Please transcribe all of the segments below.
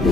I'm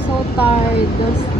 so tired.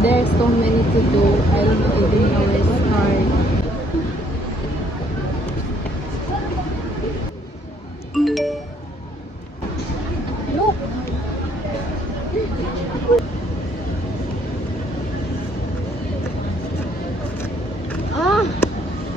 There's so many to do. I don't even know where to start. Look!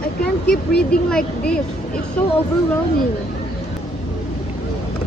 I can't keep reading like this. It's so overwhelming.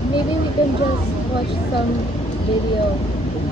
Maybe we can just watch some video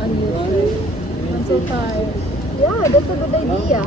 on YouTube. I'm so tired. Yeah, that's a good idea.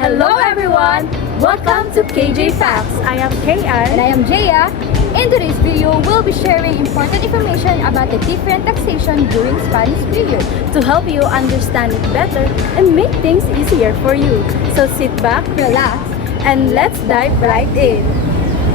Hello everyone! Welcome to KJ Facts. I am KI. And I am Jaya. In today's video, we'll be sharing important information about the different taxation during Spanish period. To help you understand it better and make things easier for you. So sit back, Relax. and let's dive right in.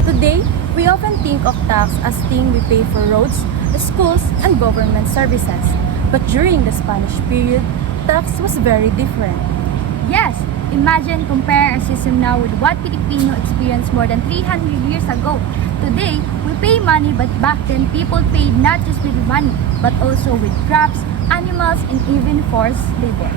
Today, we often think of tax as thing we pay for roads, schools, and government services. But during the Spanish period, tax was very different. Yes, imagine comparing our system now with what Filipino experienced more than 300 years ago. Today, we pay money, but back then people paid not just with money, but also with crops, animals, and even forced labor.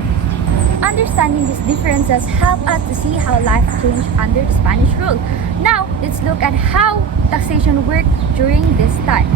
Understanding these differences help us to see how life changed under the Spanish rule. Now, let's look at how taxation worked during this time.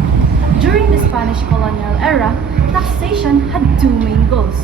During the Spanish colonial era, taxation had two main goals.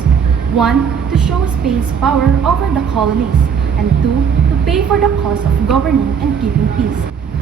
One, to show Spain's power over the colonies, and two, to pay for the cost of governing and keeping peace.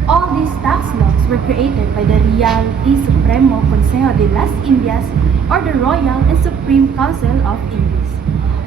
All these tax laws were created by the Real y Supremo Consejo de las Indias, or the Royal and Supreme Council of Indies.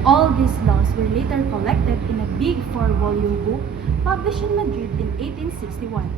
All these laws were later collected in a big 4-volume book published in Madrid in 1861.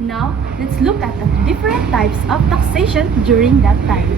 Now, let's look at the different types of taxation during that time.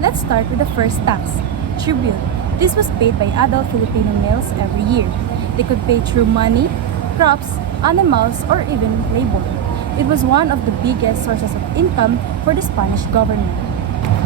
Let's start with the first tax, tribute. This was paid by adult Filipino males every year. They could pay through money, crops, animals, or even labor. It was one of the biggest sources of income for the Spanish government.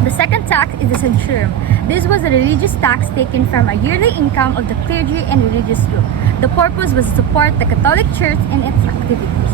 The second tax is the censurum. This was a religious tax taken from a yearly income of the clergy and religious group. The purpose was to support the Catholic Church in its activities.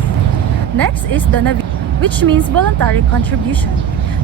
Next is donación, which means voluntary contribution.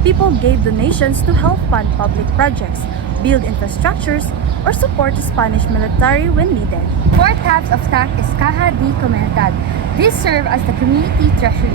People gave donations to help fund public projects, build infrastructures, or support the Spanish military when needed. Fourth type of tax is caja de comunidad. This served as the community treasury.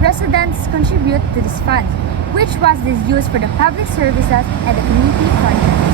Residents contribute to this fund, which was used for the public services and the community projects.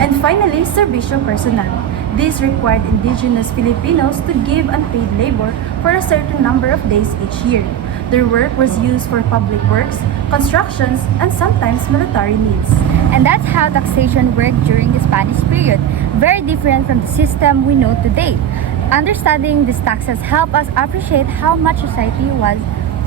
And finally, servicio personal. This required indigenous Filipinos to give unpaid labor for a certain number of days each year. Their work was used for public works, constructions, and sometimes military needs. And that's how taxation worked during the Spanish period, very different from the system we know today. Understanding these taxes help us appreciate how much society was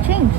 changed.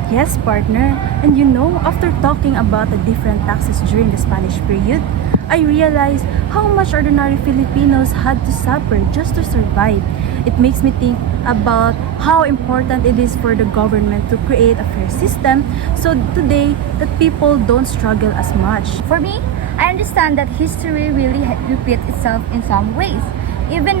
Yes, partner. And you know, after talking about the different taxes during the Spanish period, I realized how much ordinary Filipinos had to suffer just to survive. It makes me think about how important it is for the government to create a fair system so today that people don't struggle as much. For me, I understand that history really repeats itself in some ways. Even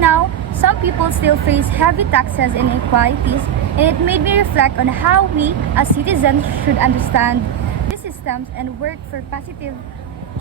now, some people still face heavy taxes and inequalities, and it made me reflect on how we as citizens should understand these systems and work for positive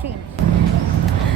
change.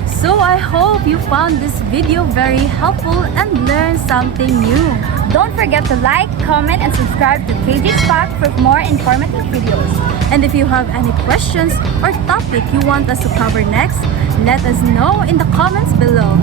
So I hope you found this video very helpful and learned something new. Don't forget to like, comment, and subscribe to KJ Spot for more informative videos. And if you have any questions or topic you want us to cover next, let us know in the comments below.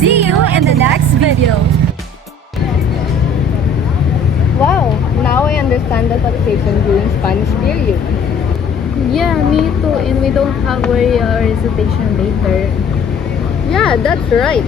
See you in the next video. Wow, now I understand the taxation during Spanish period. Yeah, me too. And we don't have worry or recitation later. Yeah, that's right.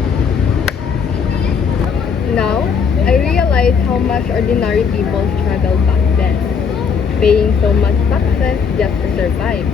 Now, I realize how much ordinary people struggled back then, paying so much taxes just to survive.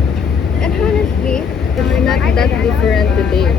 And honestly, it's not that different today.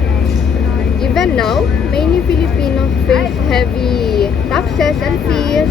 Even Even now, many Filipinos face heavy taxes and fees,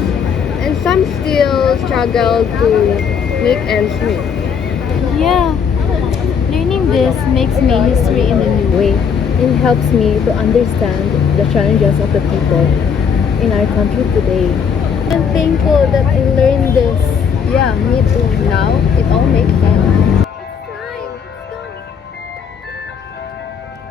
and some still struggle to make ends meet. Yeah, learning this makes me history in a new way. It helps me to understand the challenges of the people in our country today. I'm thankful that I learned this. Yeah, me too. Now,